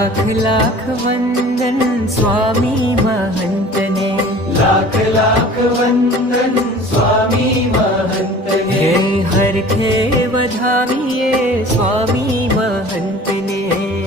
लाख लाख वंदन स्वामी महंतने, लाख लाख वंदन स्वामी महंतने। हे हरखे વધાવીએ स्वामी महंतने,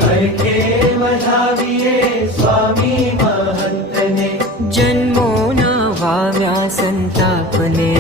हरखे વધાવીએ स्वामी महंतने। जन्मोना वाव्या संतापने,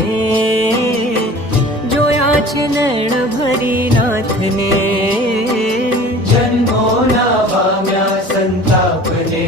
જોયા છે નયન ભરી નાથને, જન્મોના પામ્યા સંતાપને,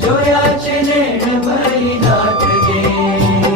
જોયા છે નયન ભરી નાથને।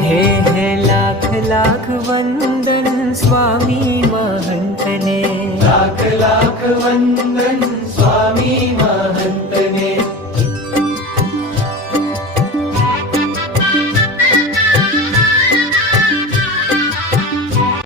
હે હે લાખ લાખ વંદન સ્વામી महंतने, लाख लाख वंदन